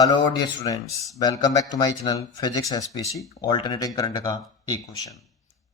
Hello dear students, welcome back to my channel physics SPC alternating current का एक question.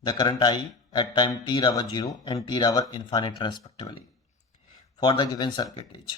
The current I at time t रावर 0 and t रावर infinite respectively for the given circuit is.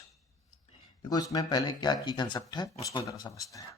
देखो इसमें पहले क्या की concept है उसको जरा समझते हैं।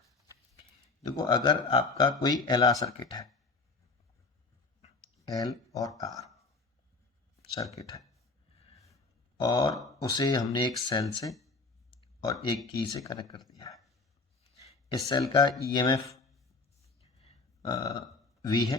देखो अगर आपका कोई एल आर सर्किट है, एल और आर सर्किट है, और उसे हमने एक सेल से और एक की से कनेक्ट कर दिया है। इस सेल का ईएमएफ वी है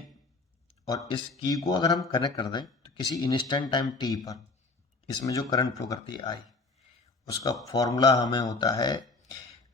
और इस की को अगर हम कनेक्ट कर दें तो किसी इंस्टेंट टाइम टी पर इसमें जो करंट फ्लो करती है आई, उसका फॉर्मूला हमें होता है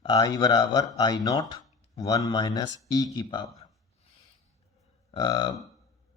आई बराबर आई नॉट 1 - ई की पावर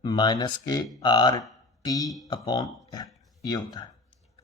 माइनस के आर टी अपॉन एल, ये होता है।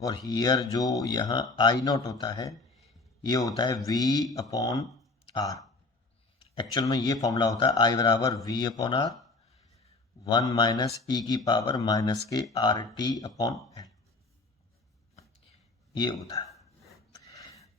और हियर जो यहाँ आई नॉट होता है ये होता है वी अपॉन आर। एक्चुअल में ये फॉर्मूला होता है आई बराबर वी अपॉन आर 1 - ई की पावर माइनस के आर टी अपॉन एल, ये होता है।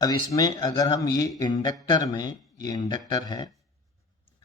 अब इसमें अगर हम ये इंडक्टर में, ये इंडक्टर है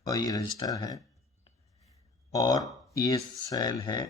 और ये रजिस्टर है और ये सेल है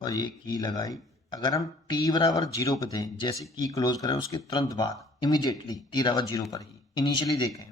और ये की लगाई, अगर हम t बराबर 0 पे दें, जैसे की क्लोज करें उसके तुरंत बाद इमीडिएटली t बराबर 0 पर ही इनिशियली देखें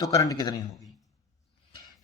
तो करंट कितनी होगी।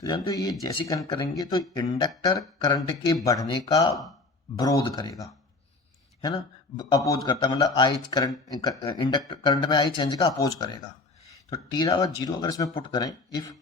तो जानते हो ये जैसे कनेक्ट करेंगे तो इंडक्टर करंट के बढ़ने का विरोध करेगा, है ना, अपोज करता है, मतलब आई करंट इंडक्टर करंट में आई चेंज का अपोज करेगा। तो टी बराबर 0 अगर इसमें पुट करें, इफ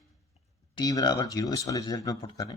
टी बराबर 0 इस वाले रिजल्ट में पुट करें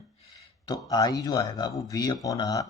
तो आई जो आएगा वो वी अपॉन आर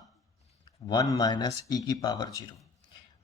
1 - ई की पावर 0।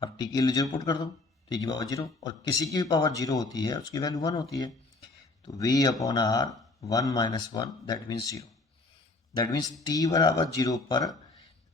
अब टी की वैल्यू 0 पुट कर दो, टी की पावर 0, और किसी की भी पावर 0 होती है उसकी वैल्यू 1 होती है। तो V upon R 1 - 1 that means 0। That means t बराबर 0 पर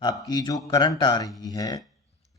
आपकी जो करंट आ रही है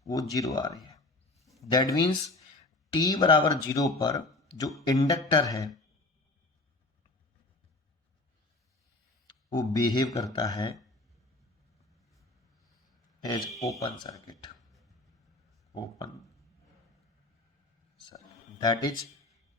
वो 0 आ रही है। दैट मीन्स टी बराबर 0 पर जो इंडक्टर है वो बिहेव करता है as open circuit. Open circuit that is,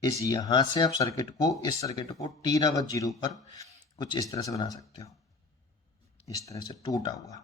इस यहां से आप सर्किट को, इस सर्किट को टी बराबर 0 पर कुछ इस तरह से बना सकते हो, इस तरह से टूटा हुआ,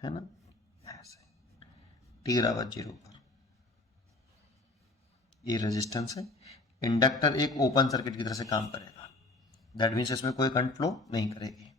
है ना, ऐसे टी बराबर 0 पर ये रेजिस्टेंस है। इंडक्टर एक ओपन सर्किट की तरह से काम करेगा। दैट मीन्स इसमें कोई करंट फ्लो नहीं करेगी।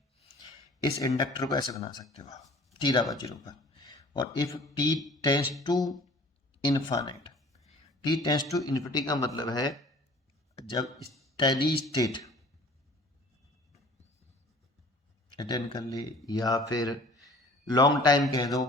इस इंडक्टर को ऐसे बना सकते हो आप टी बराबर 0 पर। और if t tends to infinite, t tends to infinity का मतलब है जब स्टेडी स्टेट अटेंड कर ले या फिर लॉन्ग टाइम कह दो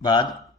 बाद,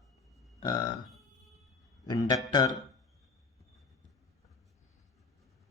inductor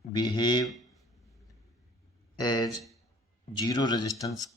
behave as zero resistance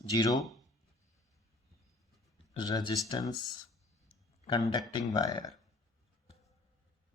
conducting wire,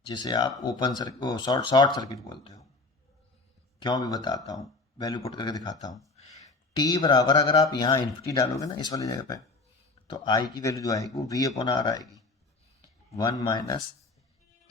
जिसे आप ओपन सर्किट, शॉर्ट सर्किट बोलते हो। क्यों भी बताता हूँ, वैल्यू पुट करके दिखाता हूँ। टी बराबर अगर आप यहाँ इन्फिनिटी डालोगे ना इस वाली जगह पे, तो आई की वैल्यू जो आएगी वो वी अपॉन आर आएगी 1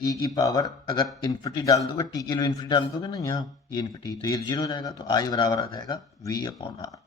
- ई की पावर, अगर इन्फिनिटी डाल दोगे, टी के लिए इन्फिनिटी डाल दोगे ना यहाँ, ये इन्फिनिटी, तो ये 0 हो जाएगा, तो आई बराबर आ जाएगा वी अपॉन आर।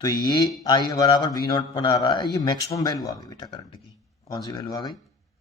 तो ये आई बराबर वी नॉट अपॉन आर रहा है, ये मैक्सिमम वैल्यू आ गई बेटा करंट की। कौन सी वैल्यू आ गई?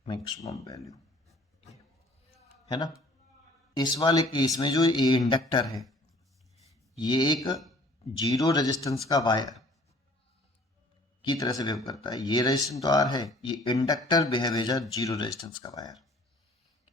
मैक्सिमम वैल्यू, है ना। इस वाले केस में जो ये इंडक्टर है ये एक जीरो रेजिस्टेंस का वायर की तरह से बिहेव करता है। ये रेजिस्टेंस तो आर है, ये inductor behave as zero resistance का वायर,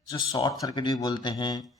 जो शॉर्ट सर्किट भी बोलते हैं।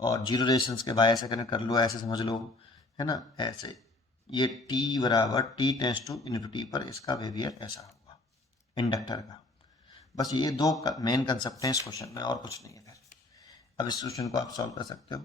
और जीरो रेजिस्टेंस के वायर से कनेक्ट कर लो, ऐसे समझ लो, है ना, ऐसे। ये टी बराबर टी टेंस टू इन्फिनिटी पर इसका बिहेवियर ऐसा होगा इंडक्टर का। बस ये दो मेन कंसेप्ट हैं इस क्वेश्चन में, और कुछ नहीं है। फिर अब इस क्वेश्चन को आप सॉल्व कर सकते हो।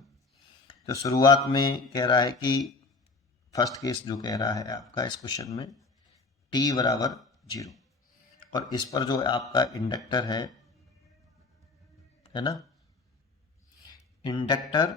तो शुरुआत में कह रहा है कि फर्स्ट केस जो कह रहा है आपका इस क्वेश्चन में t बराबर 0, और इस पर जो आपका इंडक्टर है ना, inductor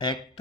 act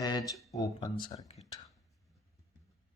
as open circuit.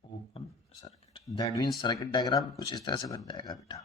Open circuit that means circuit diagram कुछ इस तरह से बन जाएगा बेटा।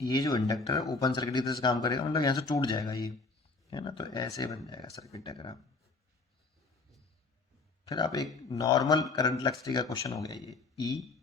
ये जो इंडक्टर है ओपन सर्किट की तरह से काम करेगा, मतलब यहाँ से टूट जाएगा ये, है ना। तो ऐसे बन जाएगा सर्किट डायग्राम। फिर आप एक नॉर्मल करंट इलेक्ट्रिसिटी का क्वेश्चन हो गया ये ई,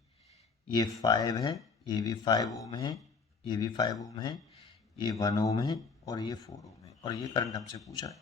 ये 5 है, ये भी 5 ओम है, ये भी 5 ओम है, ये 1 ओम है और ये 4 ओम है, और ये करंट हमसे पूछा है।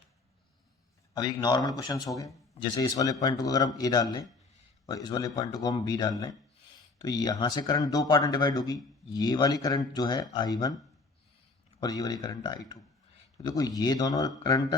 अब एक नॉर्मल क्वेश्चन हो गए, जैसे इस वाले पॉइंट को अगर हम ए डाल लें और इस वाले पॉइंट को हम बी डाल लें, तो यहाँ से करंट दो पार्ट में डिवाइड होगी। ये वाली करंट जो है I1 और ये वाली करंट I2। तो देखो ये दोनों करंट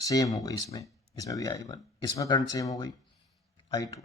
सेम हो गई, इसमें भी I1, इसमें करंट सेम हो गई I2।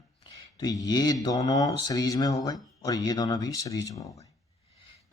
तो ये दोनों सीरीज में हो गए और ये दोनों भी सीरीज में हो गए।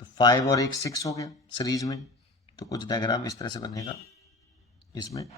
तो 5 और 1 6 हो गया सीरीज में। तो कुछ डायग्राम इस तरह से बनेगा इसमें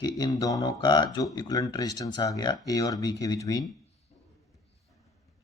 कि इन दोनों का जो इक्विवेलेंट रेजिस्टेंस आ गया ए और बी के बिटवीन,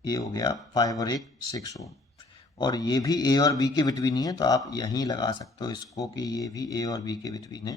ये हो गया 5 और 1 6 ओम, और ये भी ए और बी के बिटवीन ही है। तो आप यहीं लगा सकते हो इसको कि ये भी ए और बी के बिटवीन है।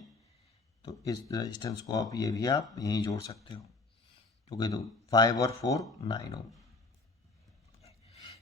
तो इस रेजिस्टेंस को आप ये भी आप यहीं जोड़ सकते हो, क्योंकि तो 5 और 4 9 ओम।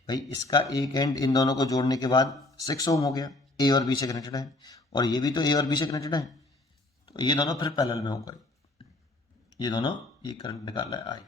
भाई इसका एक एंड इन दोनों को जोड़ने के बाद 6 ओम हो गया, ए और बी से कनेक्टेड है, और ये भी तो ए और बी से कनेक्टेड है। तो ये दोनों फिर पैरेलल में हो गए, ये दोनों, ये करंट निकाला है आई।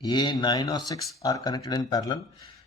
ये 9 और 6 आर कनेक्टेड इन पैरेलल।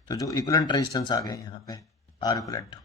तो जो इक्विवेलेंट रेजिस्टेंस आ गया यहाँ पे आर इक्विवेलेंट,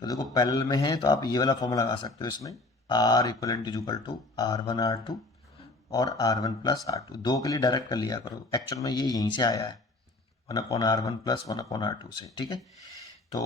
तो देखो पैरेलल में है तो आप ये वाला फॉर्मूला लगा सकते हो इसमें, R equivalent is equal to R1 R2 और R1 प्लस R2। दो के लिए डायरेक्ट कर लिया करो, एक्चुअल में ये यहीं से आया है 1/R1 प्लस 1/R2 से, ठीक है। तो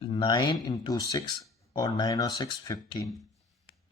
9 इंटू 6 और 9 और 6 15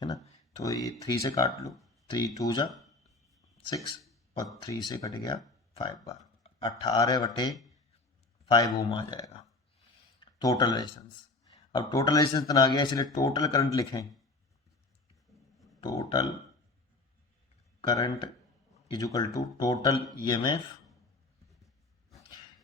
है ना। तो ये 3 से काट लो, 3 2 जा 6 और 3 से कट गया 5 बार, 18/5 ओम आ जाएगा टोटल रेजिस्टेंस। अब टोटल रेजिस्टेंस इतना आ गया, इसलिए टोटल करंट लिखें, total current is equal to total EMF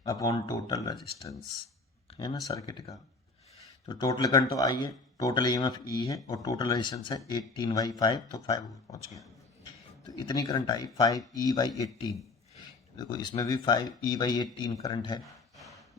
upon total resistance, है ना सर्किट का। तो टोटल करंट तो आई है, टोटल ईएमएफ ई है और टोटल रेजिस्टेंस है 18/5, तो 5 ओम पहुंच गया। तो इतनी करंट आई 5E/18। देखो इसमें भी 5E/18 करंट है,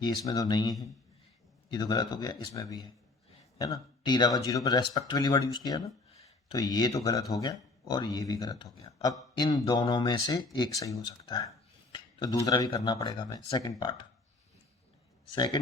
ये इसमें तो नहीं है, ये तो गलत हो गया, इसमें भी है ना। t/0 पर रेस्पेक्टिवली वर्ड यूज़ किया ना, तो ये तो गलत हो गया और ये भी गलत हो गया। अब इन दोनों में से एक सही हो सकता है, तो दूसरा भी करना पड़ेगा हमें। सेकंड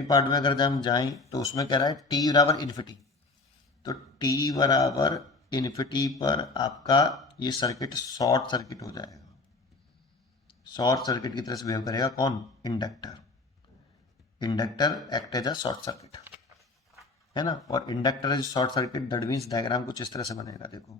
पार्ट में अगर हम जाएं तो उसमें कह रहा है t=∞, तो t=∞ पर आपका ये सर्किट शॉर्ट सर्किट हो जाएगा। शॉर्ट सर्किट की तरह से बिहेव करेगा कौन, inductor act as a short circuit, है ना। और inductor as short circuit, that means diagram कुछ इस तरह से बनेगा। देखो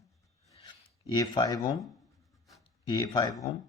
ये 5 ओम, ये 5 ओम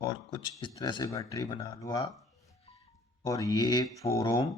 और कुछ इस तरह से बैटरी बना लो आप, और ये 4 ओम,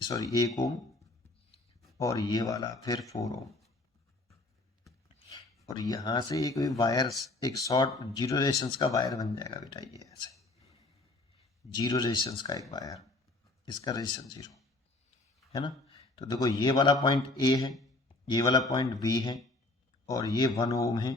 सॉरी 1 ओम, और ये वाला फिर 4 ओम, और यहाँ से एक वायर, एक शॉर्ट जीरो रेजिस्टेंस का वायर बन जाएगा बेटा, ये ऐसे जीरो रेजिस्टेंस का एक वायर, इसका रेजिस्टेंस 0 है ना। तो देखो ये वाला पॉइंट ए है, ये वाला पॉइंट बी है, और ये 1 ओम है,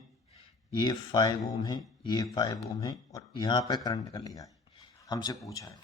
ये 5 ओम है, ये 5 ओम है, और यहाँ पे करंट निकल लिया है, हमसे पूछा है।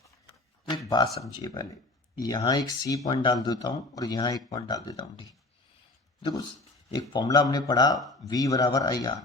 तो एक बात समझिए, पहले यहाँ एक सी पॉइंट डाल देता हूँ और यहाँ एक पॉइंट डाल देता हूँ डी। देखो एक फॉर्मूला हमने पढ़ा V बराबर IR,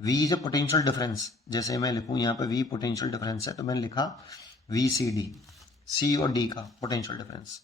V is a potential difference. जैसे मैं लिखूँ यहाँ पे V पोटेंशियल डिफरेंस है, तो मैंने लिखा VCD, C और D का पोटेंशियल डिफरेंस।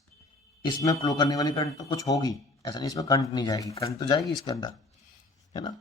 इसमें फ्लो करने वाली करंट तो कुछ होगी, ऐसा नहीं इसमें करंट नहीं जाएगी, करंट तो जाएगी इसके अंदर, है ना।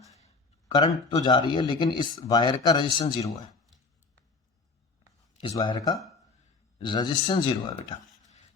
करंट तो जा रही है, लेकिन इस वायर का रेजिस्टेंस 0 है, इस वायर का रेजिस्टेंस 0 है बेटा।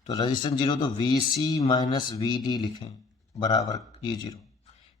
तो रेजिस्टेंस 0, तो VC माइनस VD लिखें बराबर ये 0,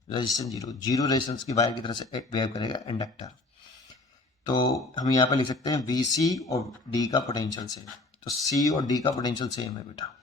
रेजिस्टेंस 0, जीरो रेजिस्टेंस की वायर की तरह से बिहेव करेगा इंडक्टर। तो हम यहाँ पे लिख सकते हैं VC और D का पोटेंशियल सेम, तो C और D का पोटेंशियल सेम है बेटा,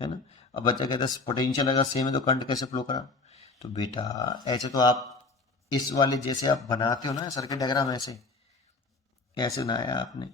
है ना। अब बच्चा कहता है पोटेंशियल अगर सेम है तो करंट कैसे फ्लो करा, तो बेटा ऐसे तो आप इस वाले जैसे आप बनाते हो ना सर्किट डायग्राम, ऐसे कैसे बनाया आपने,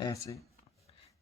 ऐसे,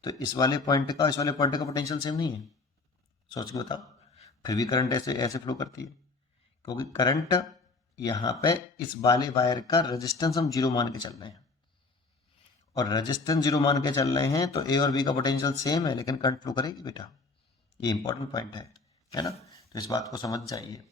तो इस वाले पॉइंट का इस वाले पॉइंट का पोटेंशियल सेम नहीं है, सोच के बताओ। फिर भी करंट ऐसे ऐसे फ्लो करती है, क्योंकि करंट यहाँ पे इस वाले वायर का रेजिस्टेंस हम 0 मान के चल रहे हैं, और रेजिस्टेंस 0 मान के चल रहे हैं, तो ए और बी का पोटेंशियल सेम है, लेकिन करंट फ्लो करेगी बेटा, ये इंपॉर्टेंट पॉइंट है ना, तो इस बात को समझ जाइए।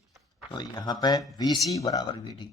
तो यहाँ पे VC बराबर VD।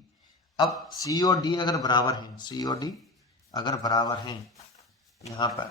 अब C और D अगर बराबर हैं, C और D अगर बराबर हैं यहाँ पर,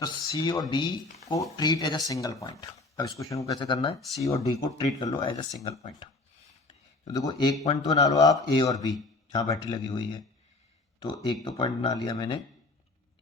तो C और D को treat as a single point. अब इस क्वेश्चन को कैसे करना है, C और D को ट्रीट कर लो एज ए सिंगल पॉइंट। तो देखो एक पॉइंट तो बना लो आप A और B जहाँ बैटरी लगी हुई है, तो एक तो पॉइंट बना लिया मैंने,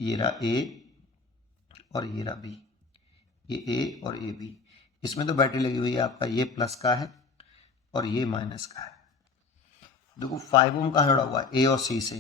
ये रहा A और ये रहा B, ये A और ये B। इसमें तो बैटरी लगी हुई है आपका, ये प्लस का है और ये माइनस का है। देखो 5 ओम कहाँ जुड़ा हुआ है, A और C से,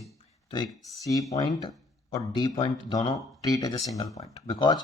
तो एक C पॉइंट और D पॉइंट दोनों treat as a single point because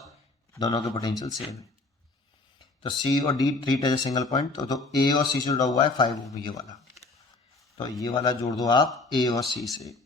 दोनों के पोटेंशियल सेम है। तो C और D treat as a single point, तो A और C से जुड़ा हुआ है 5 ओम ये वाला, तो ये वाला जोड़ दो आप A और C से,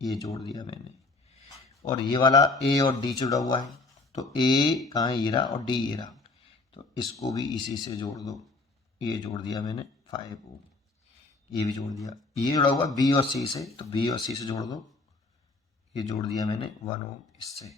ये जोड़ दिया मैंने। और ये वाला A और D से जुड़ा हुआ है, तो A कहाँ है, ये रहा, और D ये रहा, तो इसको भी इसी से जोड़ दो, ये जोड़ दिया मैंने 5 ओम, ये भी जोड़ दिया। ये जुड़ा हुआ B और C से, तो B और C से जोड़ दो, ये जोड़ दिया मैंने 1 ओम इससे।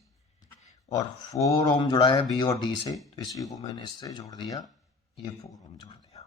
और 4 ओम जुड़ा है B और D से, तो इसी को मैंने इससे जोड़ दिया, ये 4 ओम जोड़ दिया।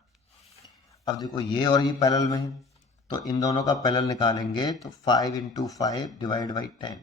अब देखो ये और ये पैरेलल में है, तो इन दोनों का पैरेलल निकालेंगे, तो 5 × 5 डिवाइड बाई 10,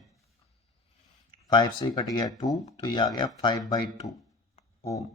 5 से कट गया 2, तो ये आ गया 5/2 ओम।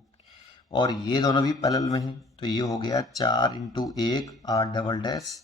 और ये दोनों भी पैरेलल में हैं, तो ये हो गया 4 × 1 8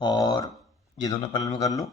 और ये दोनों पैरेलल में कर लो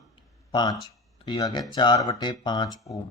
5, तो ये आ गया 4/5 ओम।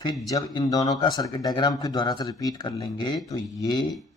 फिर जब इन दोनों का सर्किट डायग्राम फिर दोबारा से रिपीट कर लेंगे, तो ये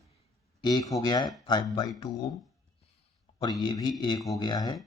एक हो गया है 5/2 ओम, और ये भी एक हो गया है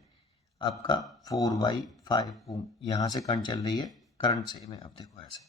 आपका 4/5 ओम। यहाँ से करंट चल रही है, करंट सेम है। अब देखो ऐसे,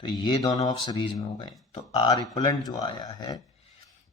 तो ये दोनों अब सीरीज में हो गए, तो आर इक्वलेंट जो आया है,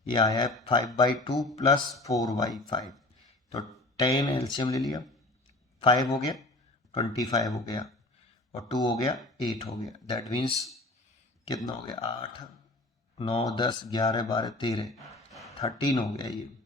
ये आया है 5/2 प्लस 4/5, तो 10 एलसीएम ले लिया, 5 हो गया 25 हो गया, और 2 हो गया 8 हो गया। दैट मीन्स कितना हो गया, 8 9 10 11 12 13 13 हो गया ये,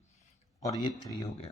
और ये 3 हो गया,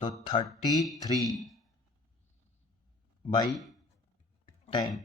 तो 33/10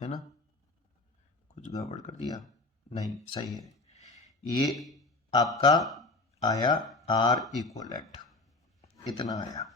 है ना। कुछ गड़बड़ कर दिया, नहीं सही है। ये आपका आया आर इक्वलेंट, इतना आया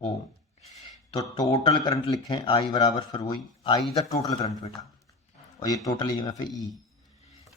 ओम। तो टोटल करंट लिखें आई बराबर, फिर वही आई द टोटल करंट बेटा, और ये टोटल ईएमएफ है ई,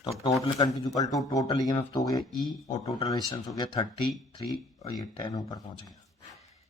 तो total current equal to total EMF तो हो गया ई, और टोटल रेजिस्टेंस हो गया 33, और ये 10 ऊपर पहुंच गया,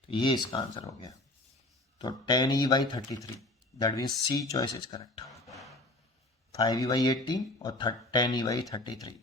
तो ये इसका आंसर हो गया। तो 10E/33, that means C choice is correct. 5E/18 और 10E/33।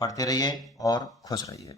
पढ़ते रहिए और खुश रहिए।